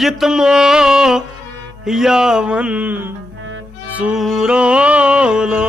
यितमो यावन सूरोलो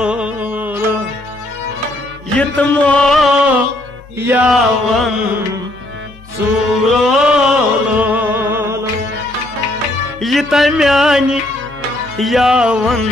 यितमो यावन सूरोलो यितम्यानि यावन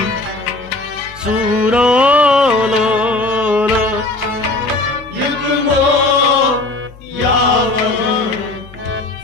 सूरोलो यितमो यावन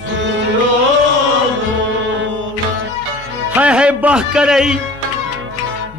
सूरोलो है बह करई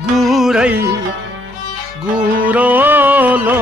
गूरई गूरोलो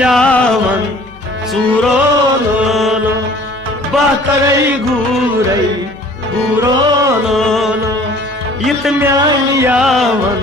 यावन सूरोलो बहकरई गूरई गूरोलो यितम्यान यावन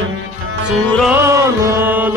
सूरोलो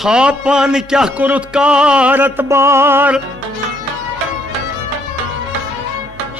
हा पान क्या कुरुत कारत बार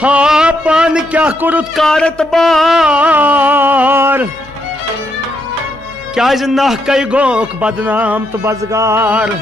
हा पान क्या कुरुत कारत बार क्या ना कई गोक बदनाम तो बजगार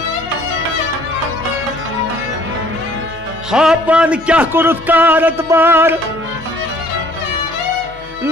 हा पान क्या कुरुत कारत बार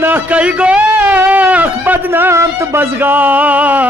ना कई गोक बदनाम तो बजगार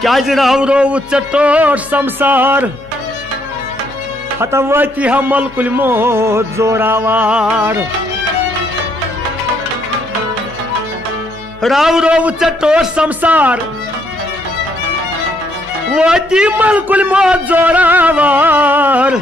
क्या रावरो चटोट संसार हतवती हम मलकुल मोद जोरावार रावरो चटोट संसार वती मलकुल मोद जोरावार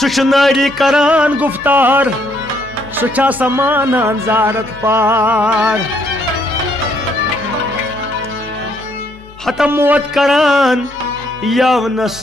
सुशनारी करान गुफ्तार सुचा समानान जारत पार हतम मोत करान यवनस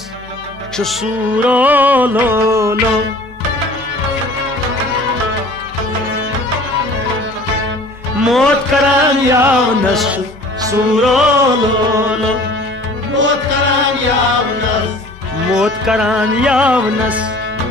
सूरोलो मोत करान यवनस सूरोलो मोत करान यवनस मोत करान यवनस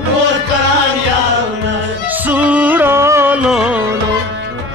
मोत करान यवनस सूरोलो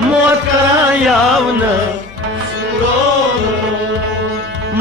मोत करान यवनस सूरोलो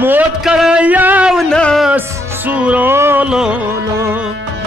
मोत करान यवनस सूरोलो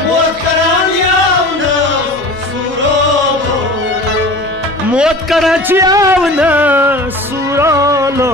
मोत करान यवनस सूरोलो मोत करान यवनस सूरोलो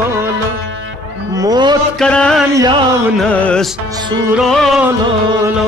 मोत करान यवनस सूरोलो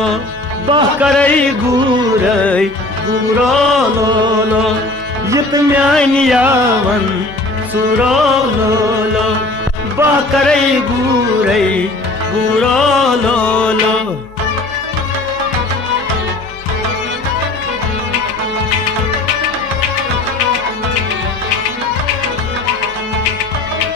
बह करई गूरई गूरोलो यितम्यान यावन सूरोलो बह करई गूरई गूरोलो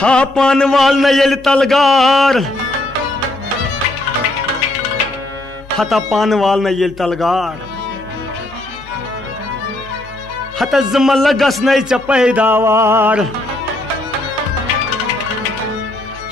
हा पान वाल न येल तलगार हता पान वाल न येल तलगार हता जमल गस नहीं च पैदावार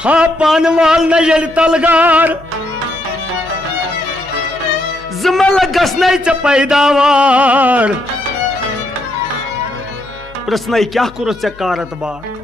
हा पान वाल न येल तलगार जमल गस नहीं च पैदावार प्रश्न क्या करो च कारत बार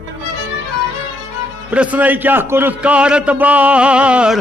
प्रश्न क्या कुरुत कारत बार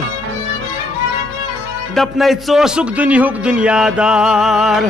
दपन चोसुक दुनिहुक दुनियादार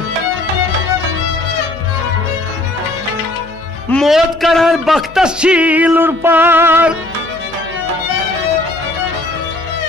मोत करान बख्तस शीलुर पार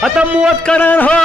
हता मोत करान हो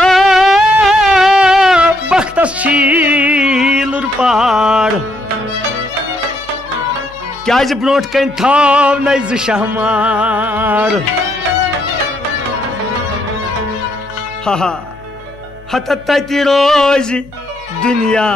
बख्तस शीलुर पार क्या ब्रोट कन थाव न शहमार हा हत तति रोज दुनिया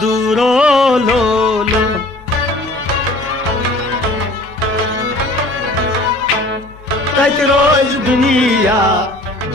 दूरो लोलो तति रोज दुनिया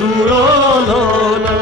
दूरो लोलो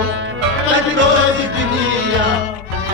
तति रोज दुनिया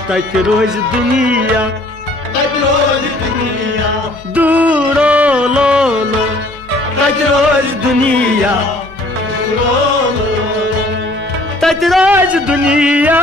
तति रोज दुनिया तति रोज दुनिया दूरो लोलो तति रोज दुनिया तति रोज दुनिया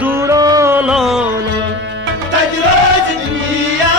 दूरो लोलो तति रोज दुनिया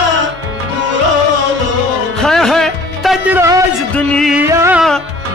हाय हाय तति रोज दुनिया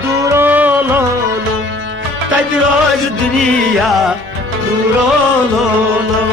दूरो लोलो तति रोज दुनिया दूरो लोलो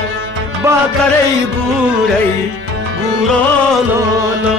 बाकरई बूरई बूरो लोलो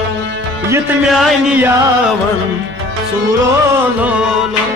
यत म्यानी यावन सूरो लोलो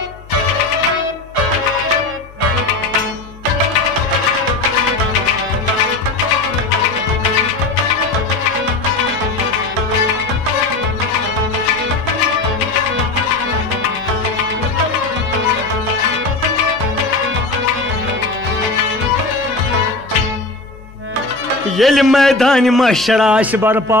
येल मैदान महशर आश बरपा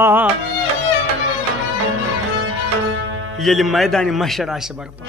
येल मैदान महशर आश बरपा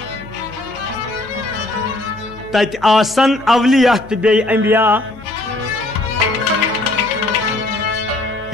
तत आसन अवलियात बे अंबिया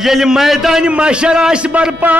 येल मैदान महशर आश बरपा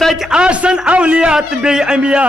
तत आसन अवलियात बे अंबिया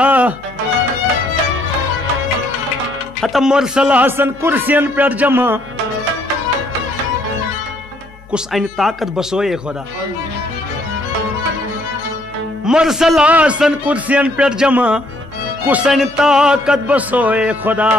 हत मुरसल हसन कुर्सियन पर जमा कुछ अन ताकत बसोए खुदा मुरसल हसन कुर्सियन पर जमा कुछ अन ताकत बसोए खुदा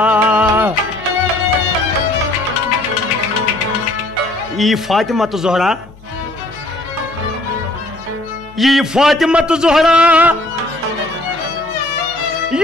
ये फातिमा तो ज़ोहरा ये फातिमा तो ज़ोहरा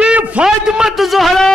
ये फातिमा तो ज़ोहरा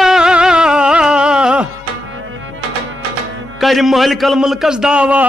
कर महलिकल मुल्कस दावा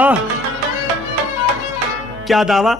क्या दावा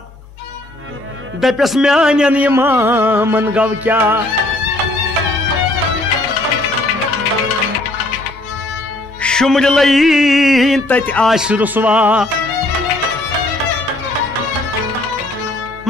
दपस म्यान इमामन गव क्या शुमर लई तत आश रुसवा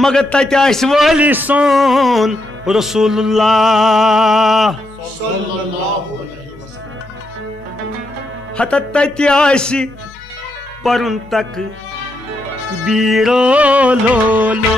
मगर तत आश वाली सोन रसूलुल्लाह सल्लल्लाहु अलैहि वसल्लम हत तत आश परुन तक बीरो लोलो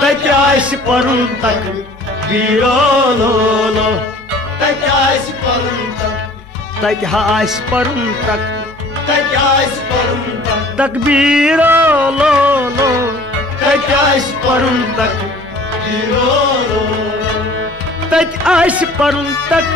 तत आश परुन तक बीरो लोलो तत आश परुन तक तत आश परुन तक तत आश परुन तक तकबीरो लोलो तत आश परुन तक तत आश परुन तक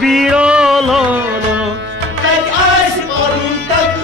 बीरो लोलो तत आश परुन तक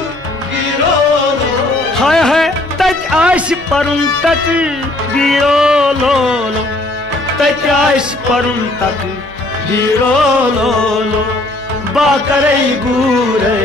हाय हाय तत आश परुन तक बीरो लोलो तत आश परुन तक बीरो लोलो बाकरई बूरे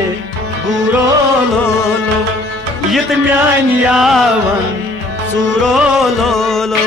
बूरो लोलो यत म्यान यावन सूरो लोलो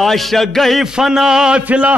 आशा गई फना फिला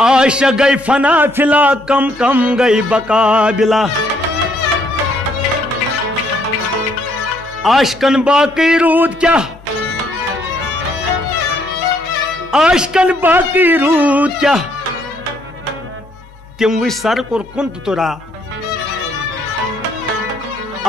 आशा गई फना फिला कम कम गई बकाबिला आशकन बाकी रूद क्या आशकन बाकी रूद क्या तिम वि सर कोर कुंत तुरा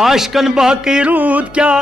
आशकन बाकी रूद क्या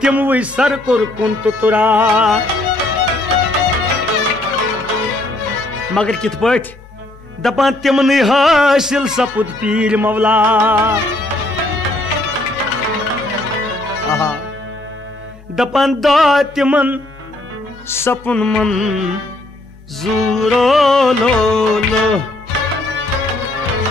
तिमवै सर कोर कुन तुरा मगर कित पठ दपान तिमन हासिल सपुद पीर मौला दपान दा तिमन सपुन मन जूरो लो लो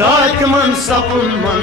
दा तिमन सपुन मन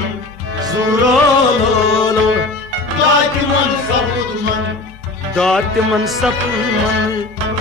जूरो लो लो दा तिमन सपुन मन दा तिमन सपुन मन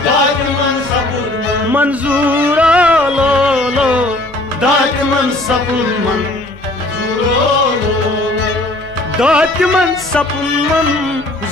दा तिमन सपुन मन मंजूरो लो लो दा तिमन सपुन मन जूरो लो दा तिमन सपुन मन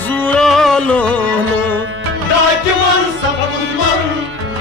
जूरो लो लो दा तिमन सपुन मन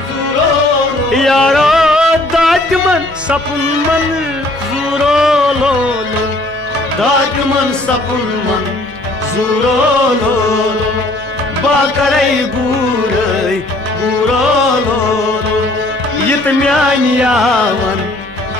जूरो लो यारो दा तिमन सपुन मन जूरो लो लो दा तिमन सपुन मन जूरो लो बाकरै गुरै गुरो लो यत म्यान यावन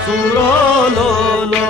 जूरो लो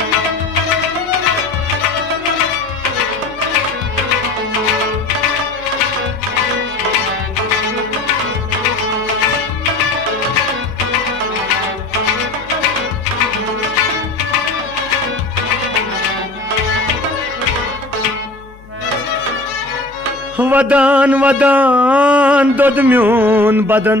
वदान वदान दोद म्योन बदन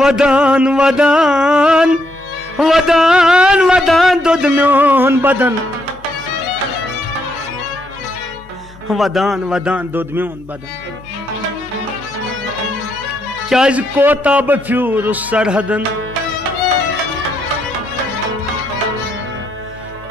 वदान वदान वदान वदान दोद म्योन बदन वदान वदान दोद म्योन बदन क्याज कोताब फ्यूर सरहदन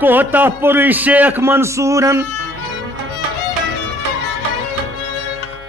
कोता पुरी शेख मंसूरन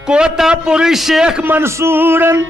कोता पुरी शेख मंसूरन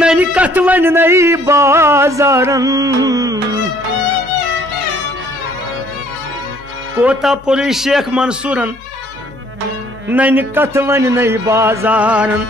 नैनी कथवन नई बाजारन कोता पुरी शेख मंसूरन नैनी कथवन नई बाजारन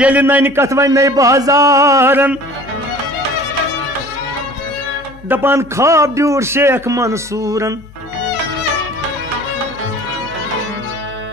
येली नैनी कथवन नई बाजारन दपान खाब दूर शेख मंसूरन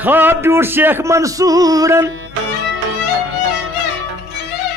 खाब दूर शेख मंसूरन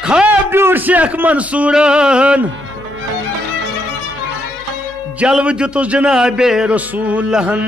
खाब दूर शेख मंसूरन जलव जुतुस जनाबे रसूलहन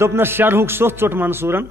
दोपनस शरहुक सोथ चोट मंसूरन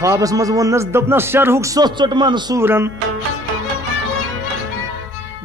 ख्वाबस मज वोनस दोपनस शरहुक सोथ चोट मंसूरन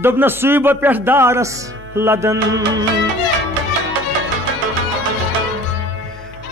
दोपनस सुब पे दारस लदन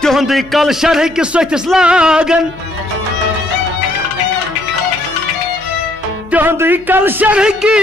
तिहुंद कल शरह कि सोथिस लागन तिहुंद कल शरह कि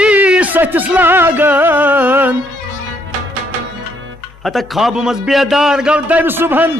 सोथिस लागन हता ख्वाब मज बेदार गौ दम सुबहन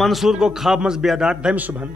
मंसूर को ख्वाब मज बेदार दम सुबहन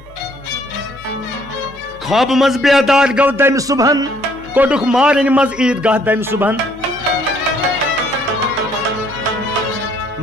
ख्वाब मज बेदार गौ दम सुबहन कोडुक मारन मज ईदगाह दम सुबहन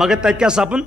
मगर तत क्या सपन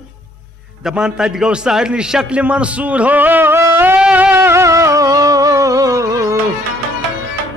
दपान तत गौ सारनी शक्ल मंसूर हो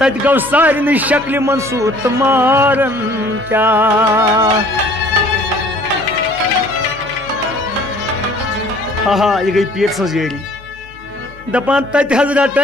तत गौ सारनी शक्ल मंसूर तो मारन क्या हा ये गई पीर सजेरी दपान तत हजरत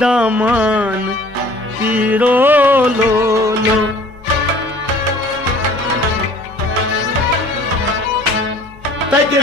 दामान पीरो लो लो तत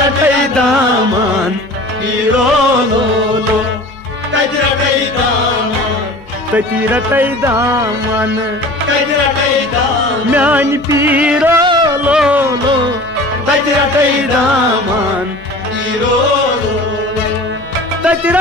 दामान पीरो लो लो तत दामान तती दामान तत दामान म्यान पीरो लो लो तत दामान पीरो लो तती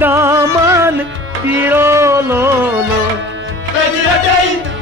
दामान पीरो लो लो तत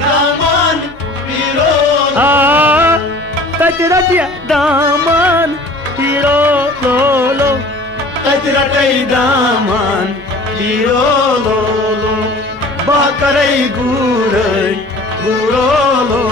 दामान पीरो तती दामान पीरो लो लो तति रटै दामन पीरो लो लो बाकरै गुरै गुरो लो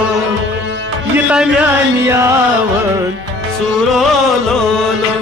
यिता म्यान यावन सुरो लो लो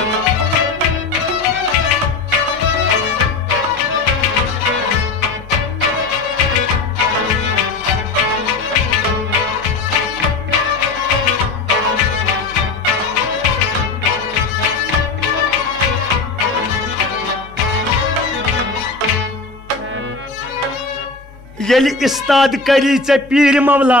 यलि इस्ताद करी चे पीर मवला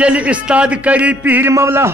यलि इस्ताद करी पीर मवला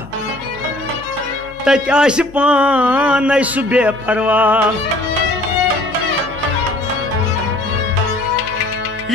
तत आस पान सु बेपरवाह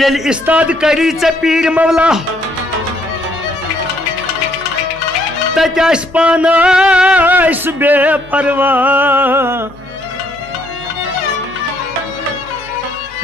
यलि इस्ताद करी चे पीर मवला तत आस पान सु बेपरवाह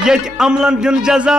यत अमलन दिन जजा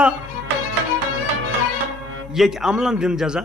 यत अमलन दिन जजा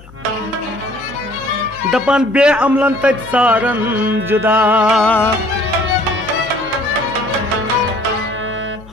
दपान बे अमलन तत सारन जुदा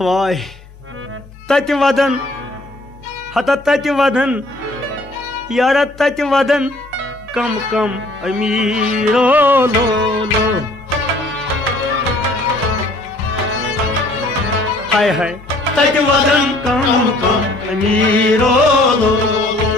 वाय तत वदन हता तत वदन यारा तत वदन कम कम अमीरो लो लो हाय हाय तति वदन कम कम अमीरो लो लो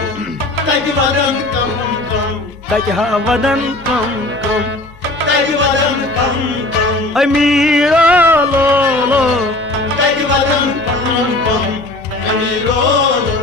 तति वदन कम कम तत वदन कम कम तति वदन कम कम अमीरो लो लो तति वदन कम कम अमीरो लो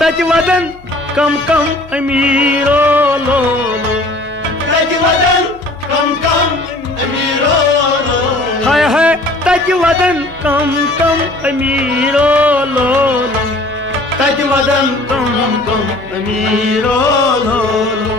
तत वदन कम कम अमीरो लो लो तति वदन कम कम अमीरो लो हाय हाय तत वदन कम कम अमीरो लो लो तति वदन कम कम अमीरो लो लो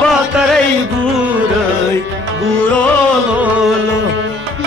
बाकरै गुरै गुरो लो लो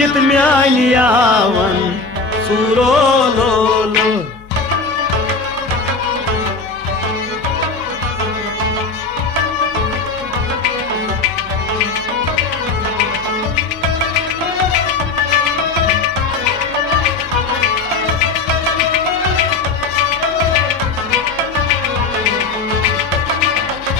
यत म्यान यावन सुरो लो लो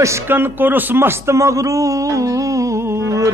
अशकन कोरुस मस्त मगरूर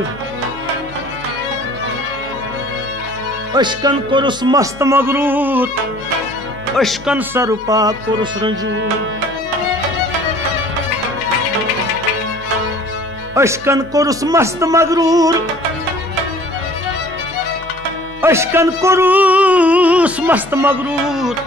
अशकन कोरुस मस्त मगरूर अशकन सरुपा कोरुस रंजूर अशकन कोरुस मस्त मगरूर अशकन कोरुस मस्त मगरूर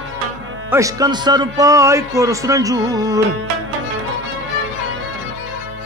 अशकन सरुपाय कोरुस रंजूर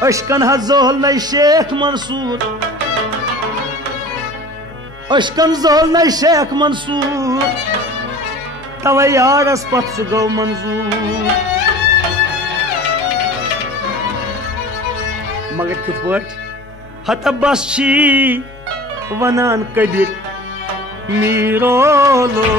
अशकन जोहल नई शेख मंसूर अशकन जोहल नई शेख मंसूर तवे यारस पत सु गो मंजूर मगर कित पट हत बस छी वनान कबीर मीरो लो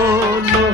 लो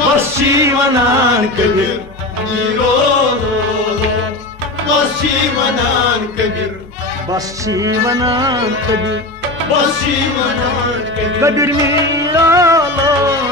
बसी वनान कबीर मीरो लो लो बसी वनान कबीर बसी वनान कबीर बसी वनान कबीर कबीर मीरो लो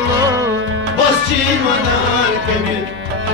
लो बसी वनान कबीर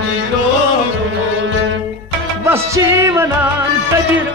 मीरो लो लो बसी वनान कबीर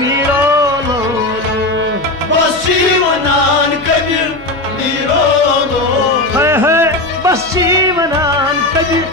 मीरो लो लो बसी वनान कबीर मीरो लो है बसी वनान कबीर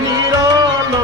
मीरो लो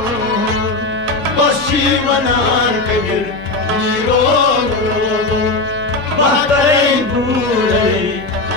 बसी वनान कबीर मीरो लो बाकरै गुरै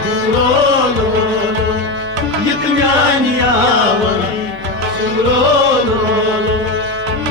गुरो लो Burolo,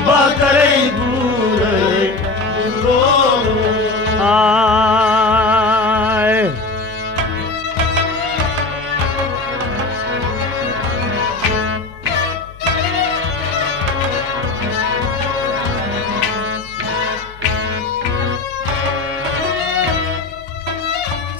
Batarei Burei, Burolo. Ai.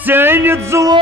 Ценит зло,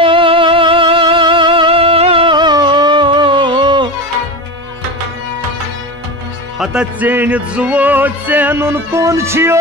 хата ценит зло, ценун кончил,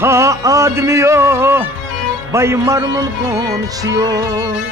ха адмио, баймарнун кончил.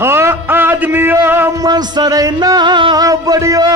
हाँ आदमियों मन सरैना बढ़ियो,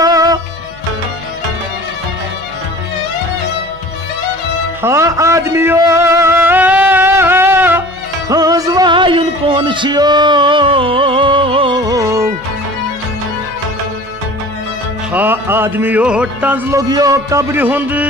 हाँ आदमियों हंसवायुन कौन छियो, हाँ आदमियों टंज लोगियो कब्री हुंदी,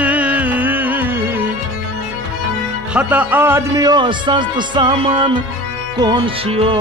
हता आदमियों सस्त सामान कौन छियो।